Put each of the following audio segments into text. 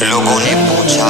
لوگوں نے پوچھا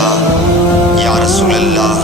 یا رسول اللہ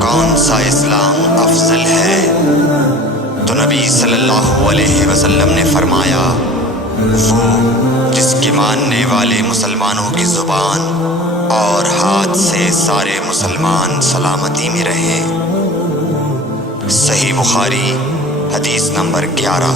کون سا اسلام افضل ہے؟ تو نبی صلی اللہ علیہ وسلم نے فرمایا وہ جس کے ماننے والے مسلمانوں کی زبان اور ہاتھ سے سارے مسلمان سلامتی میں رہیں۔ صحیح بخاری حدیث نمبر 11۔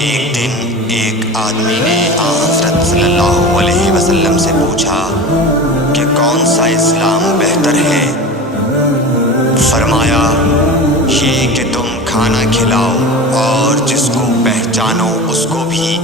ایک دن ایک آدمی نے حضرت صلی اللہ علیہ وسلم سے پوچھا کہ کون سا اسلام بہتر ہے؟ فرمایا یہ کہ تم کھانا کھلاؤ اور جس کو پہچانو اس کو بھی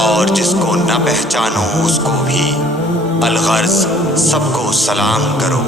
اور جس کو نہ پہچانو اس کو بھی، الغرض سب کو سلام کرو۔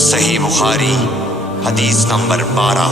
صحیح بخاری حدیث نمبر 12۔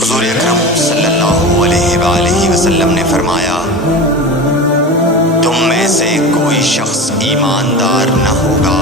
حضور اکرم صلی اللہ علیہ وآلہ وسلم نے فرمایا تم میں سے کوئی شخص ایماندار نہ ہوگا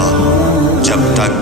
جب تک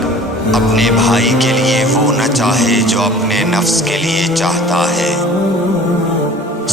اپنے بھائی کے لیے وہ نہ چاہے جو اپنے نفس کے لیے چاہتا ہے۔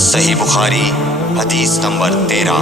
صحیح بخاری حدیث نمبر 13۔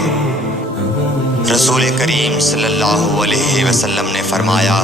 رسول کریم صلی اللہ علیہ وسلم نے فرمایا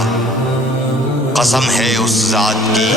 قسم ہے اس ذات کی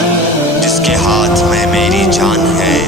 جس کے ہاتھ میں میری جان ہے،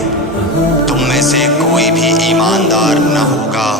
تم میں سے کوئی بھی ایماندار نہ ہوگا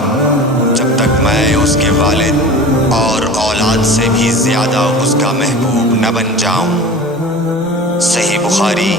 جب تک میں اس کے والد اور اولاد سے بھی زیادہ اس کا محبوب نہ بن جاؤں۔ صحیح بخاری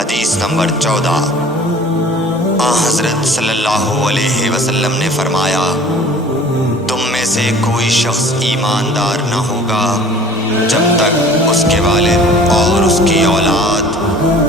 حدیث نمبر 14۔ حضرت صلی اللہ علیہ وسلم نے فرمایا تم میں سے کوئی شخص ایماندار نہ ہوگا جب تک اس کے والد اور اس کی اولاد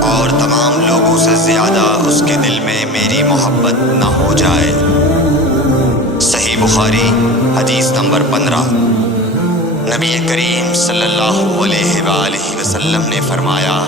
اور تمام لوگوں سے زیادہ اس کے دل میں میری محبت نہ ہو جائے۔ صحیح بخاری حدیث نمبر 15۔ نبی کریم صلی اللہ علیہ وآلہ وسلم نے فرمایا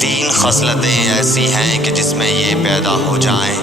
3 خصلتیں ایسی ہیں کہ جس میں یہ پیدا ہو جائیں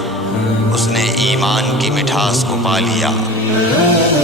اس نے ایمان کی مٹھاس کو پا لیا۔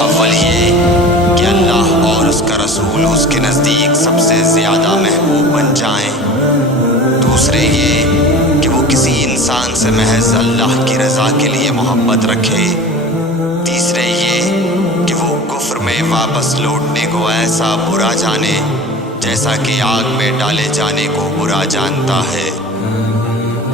اول یہ کہ اللہ اور اس کا رسول اس کے نزدیک سب سے زیادہ محبوب بن جائیں۔ دوسرے یہ کہ وہ کسی انسان سے محض اللہ کی رضا کے لیے محبت رکھے۔ تیسرے یہ کہ وہ کفر میں واپس لوٹنے کو ایسا برا جانے جیسا کہ آگ میں ڈالے جانے کو برا جانتا ہے۔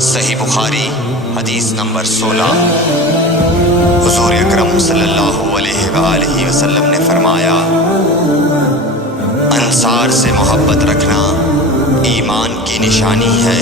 صحیح بخاری حدیث نمبر 16۔ حضور اکرم صلی اللہ علیہ وآلہ وسلم نے فرمایا انصار سے محبت رکھنا ایمان کی نشانی ہے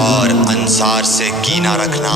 اور انصار سے کینہ رکھنا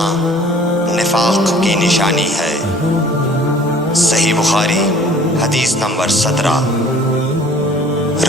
نفاق کی نشانی ہے۔ صحیح بخاری حدیث نمبر 17۔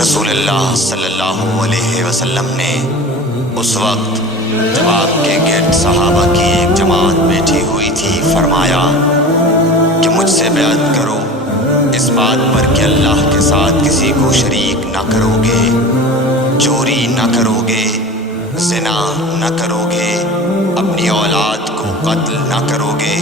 رسول اللہ صلی اللہ علیہ وسلم نے اس وقت جب آپ کے گرد صحابہ کی ایک جماعت بیٹھی ہوئی تھی فرمایا کہ مجھ سے بیعت کرو اس بات پر کہ اللہ کے ساتھ کسی کو شریک نہ کرو گے، چوری نہ کرو گے، زنا نہ کرو گے، اپنی اولاد کو قتل نہ کرو گے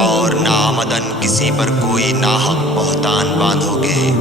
اور ناعمدن کسی پر کوئی ناحق بہتان باندھو گے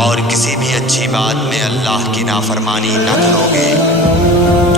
اور کسی بھی اچھی بات میں اللہ کی نافرمانی نہ کرو گے۔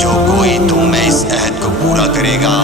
جو کوئی تم میں اس عہد کو پورا کرے گا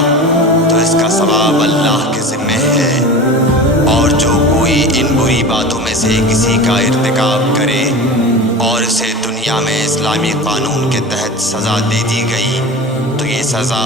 تو اس کا ثواب اللہ کے ذمہ ہے، اور جو کوئی ان بری باتوں میں سے کسی کا ارتکاب کرے اور اسے دنیا میں اسلامی قانون کے تحت سزا دے دی گئی تو یہ سزا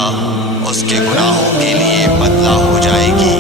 اس کے گناہوں کے لیے بدلہ ہو جائے گی،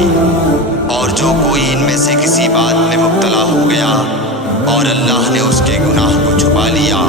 اور جو کوئی ان میں سے کسی بات میں مبتلا ہو گیا اور اللہ نے اس کے گناہ کو چھپا لیا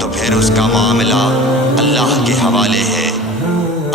تو پھر اس کا معاملہ اللہ کے حوالے ہے،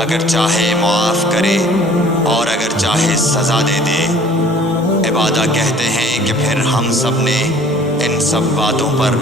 اگر چاہے معاف کرے اور اگر چاہے سزا دے دے۔ عبادہ کہتے ہیں کہ پھر ہم سب نے ان سب باتوں پر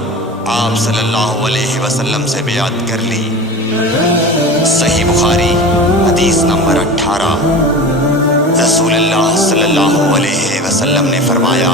آپ صلی اللہ علیہ وسلم سے بیعت کر لی۔ صحیح بخاری حدیث نمبر 18۔ رسول اللہ صلی اللہ علیہ وسلم نے فرمایا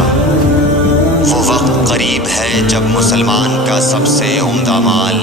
وہ وقت قریب ہے جب مسلمان کا سب سے عمدہ مال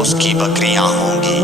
اس کی بکریاں ہوں گی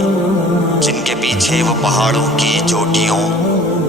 جن کے پیچھے وہ پہاڑوں کی چوٹیوں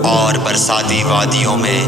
اور برساتی وادیوں میں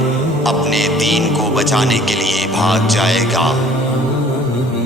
اپنے دین کو بچانے کے لیے بھاگ جائے گا۔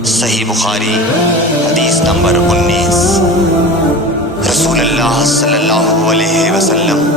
صحیح بخاری حدیث نمبر 19۔ رسول اللہ صلی اللہ علیہ وسلم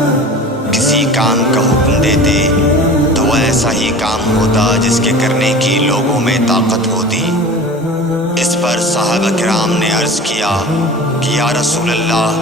کسی کام کا حکم دیتے تو وہ ایسا ہی کام ہوتا جس کے کرنے کی لوگوں میں طاقت ہوتی۔ اس پر صحابہ کرام نے عرض کیا کہ یا رسول اللہ،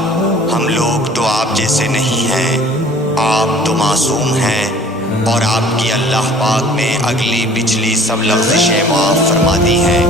ہم لوگ تو آپ جیسے نہیں ہیں، آپ تو معصوم ہیں اور آپ کی اللہ پاک نے اگلی پچھلی سب لغزشیں معاف فرما دی ہیں،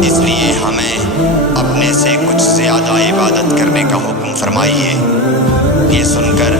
اس لیے ہمیں اپنے سے کچھ زیادہ عبادت کرنے کا حکم فرمائیے۔ یہ سن کر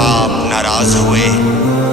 آپ ناراض ہوئے،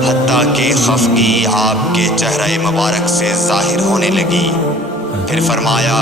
حتیٰ کہ خفگی آپ کے چہرہ مبارک سے ظاہر ہونے لگی۔ پھر فرمایا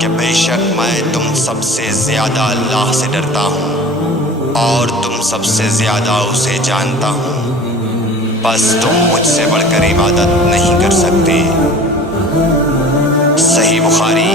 کہ بے شک میں تم سب سے زیادہ اللہ سے ڈرتا ہوں اور تم سب سے زیادہ اسے جانتا ہوں، بس تم مجھ سے بڑھ کر عبادت نہیں کر سکتے۔ صحیح بخاری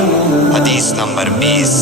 حدیث نمبر 20۔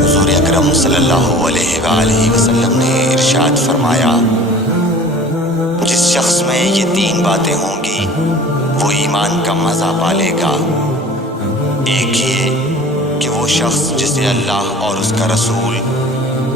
حضور اکرم صلی اللہ علیہ وآلہ وسلم نے ارشاد فرمایا، جس شخص میں یہ 3 باتیں ہوں گی وہ ایمان کا مزہ پالے گا۔ ایک یہ کہ وہ شخص جسے اللہ اور اس کا رسول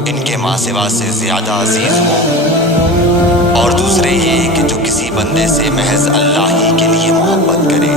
ان کے ماں سوا سے زیادہ عزیز ہوں، اور دوسرے یہ کہ جو کسی بندے سے محض اللہ ہی کے لیے محبت کرے،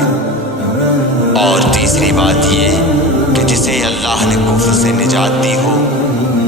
اور تیسری بات یہ کہ جسے اللہ نے کفر سے نجات دی ہو،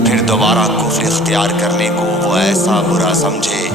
پھر دوبارہ کفر اختیار کرنے کو وہ ایسا برا سمجھے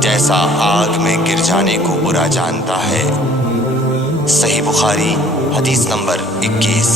جیسا آگ میں گر جانے کو برا جانتا ہے۔ صحیح بخاری حدیث نمبر 21۔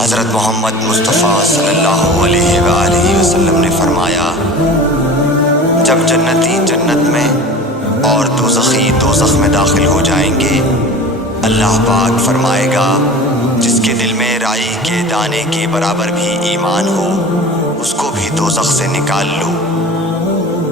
حضرت محمد مصطفیٰ صلی اللہ علیہ وآلہ وسلم نے فرمایا، جب جنتی جنت میں اور دوزخی دوزخ میں داخل ہو جائیں گے، اللہ پاک فرمائے گا جس کے دل میں رائی کے دانے کے برابر بھی ایمان ہو، اس کو بھی دوزخ سے نکال لو۔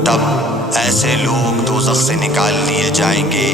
تب ایسے لوگ دوزخ سے نکال لیے جائیں گے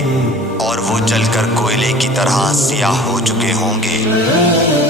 اور وہ جل کر کوئلے کی طرح سیاہ ہو چکے ہوں گے،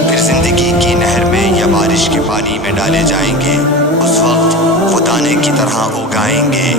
پھر زندگی کی نہر میں یا بارش کے پانی میں ڈالے جائیں گے۔ اس وقت وہ دانے کی طرح اگائیں گے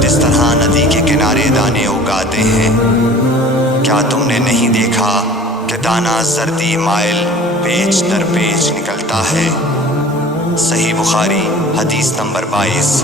جس طرح ندی کے کنارے دانے اگاتے ہیں۔ کیا تم نے نہیں دیکھا کہ دانہ زردی مائل پیچ در پیچ نکلتا ہے؟ صحیح بخاری حدیث نمبر 22۔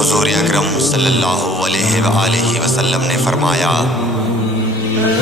حضور اکرم صلی اللہ علیہ وآلہ وسلم نے فرمایا،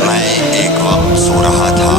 میں ایک وقت سو رہا تھا،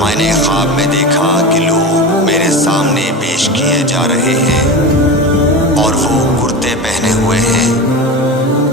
میں نے خواب میں دیکھا کہ لوگ میرے سامنے پیش کیے جا رہے ہیں اور وہ کرتے پہنے ہوئے ہیں،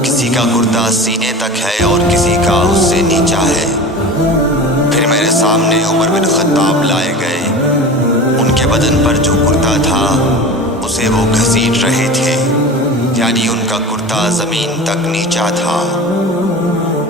کسی کا کرتا سینے تک ہے اور کسی کا اس سے نیچا ہے۔ پھر میرے سامنے عمر بن خطاب لائے گئے، ان کے بدن پر جو کرتا تھا اسے وہ گھسیٹ رہے تھے، یعنی ان کا کرتا زمین تک نیچا تھا۔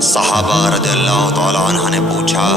صحابہ رضی اللہ تعالیٰ عنہ نے پوچھا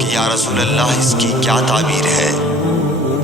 کہ یا رسول اللہ اس کی کیا تعبیر ہے؟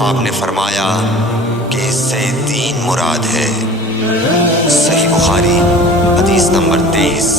آپ نے فرمایا کہ اس سے دین مراد ہے۔ صحیح بخاری حدیث نمبر 23۔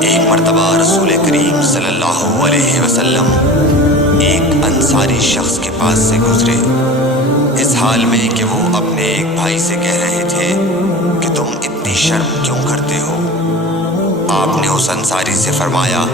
ایک مرتبہ رسول کریم صلی اللہ علیہ وسلم ایک انصاری شخص کے پاس سے گزرے، اس حال میں کہ وہ اپنے ایک بھائی سے کہہ رہے تھے کہ تم اتنی شرم کیوں کرتے ہو؟ آپ نے اس انصاری سے فرمایا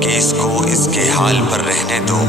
کہ اس کو اس کے حال پر رہنے دو،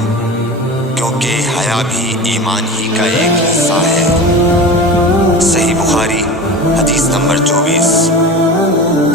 کیونکہ حیا بھی ایمان ہی کا ایک حصہ ہے۔ صحیح بخاری حدیث نمبر 24۔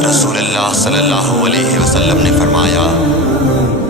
رسول اللہ صلی اللہ علیہ وسلم نے فرمایا،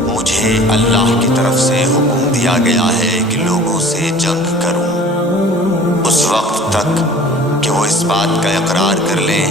مجھے اللہ کی طرف سے حکم دیا گیا ہے کہ لوگوں سے جنگ کروں اس وقت تک کہ وہ اس بات کا اقرار کر لیں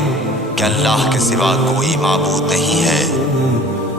کہ اللہ کے سوا کوئی معبود نہیں ہے،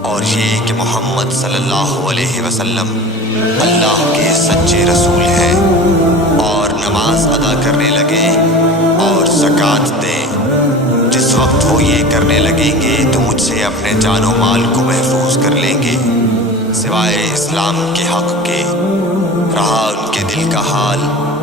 اور یہ کہ محمد صلی اللہ علیہ وسلم اللہ کے سچے رسول ہیں، اور نماز ادا کرنے لگے اور زکوٰۃ دیں۔ جس وقت وہ یہ کرنے لگیں گے تو مجھ سے اپنے جان و مال کو محفوظ کر لیں گے، سوائے اسلام کے حق کے۔ رہا ان کے دل کا حال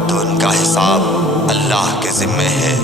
تو ان کا حساب اللہ کے ذمے ہے۔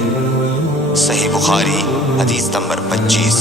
صحیح بخاری حدیث نمبر 25۔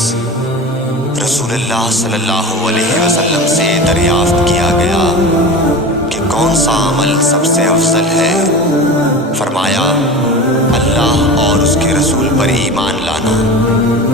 رسول اللہ صلی اللہ علیہ وسلم سے دریافت کیا گیا کہ کون سا عمل سب سے افضل ہے؟ فرمایا، اللہ اور اس کے رسول پر ایمان لانا۔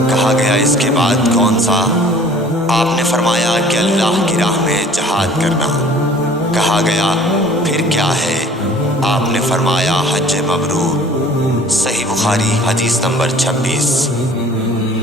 کہا گیا اس کے بعد کون سا؟ آپ نے فرمایا کہ اللہ کی راہ میں جہاد کرنا۔ کہا گیا پھر کیا ہے؟ آپ نے فرمایا حج مبرور۔ صحیح بخاری حدیث نمبر 26۔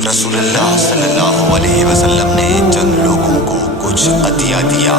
رسول اللہ صلی اللہ علیہ وسلم نے چند لوگوں کو کچھ عطیہ دیا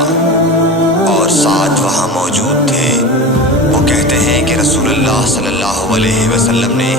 اور ساتھ وہاں موجود تھے۔ وہ کہتے ہیں کہ رسول اللہ صلی اللہ علیہ وسلم نے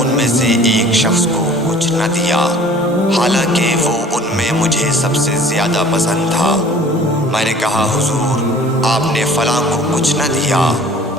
ان میں سے ایک شخص کو کچھ نہ دیا، حالانکہ وہ ان میں مجھے سب سے زیادہ پسند تھا۔ میں نے کہا حضور آپ نے فلاں کو کچھ نہ دیا،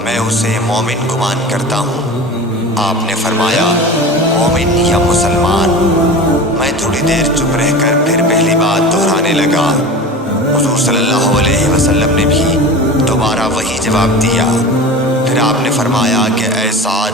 میں اسے مومن گمان کرتا ہوں۔ آپ نے فرمایا مومن یا مسلمان؟ میں تھوڑی دیر چپ رہ کر پھر پہلی بات دہرانے لگا۔ حضور صلی اللہ علیہ وسلم نے بھی دوبارہ وہی جواب دیا۔ پھر آپ نے فرمایا کہ اے سعد،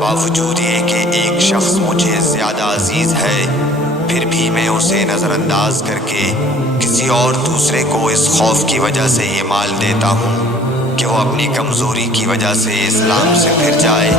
باوجود یہ کہ ایک شخص مجھے زیادہ عزیز ہے، پھر بھی میں اسے نظر انداز کر کے کسی اور دوسرے کو اس خوف کی وجہ سے یہ مال دیتا ہوں کہ وہ اپنی کمزوری کی وجہ سے اسلام سے پھر جائے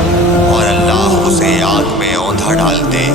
اور اللہ اسے آگ میں اوندھا ڈال دے۔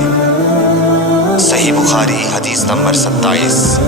صحیح بخاری حدیث نمبر 27۔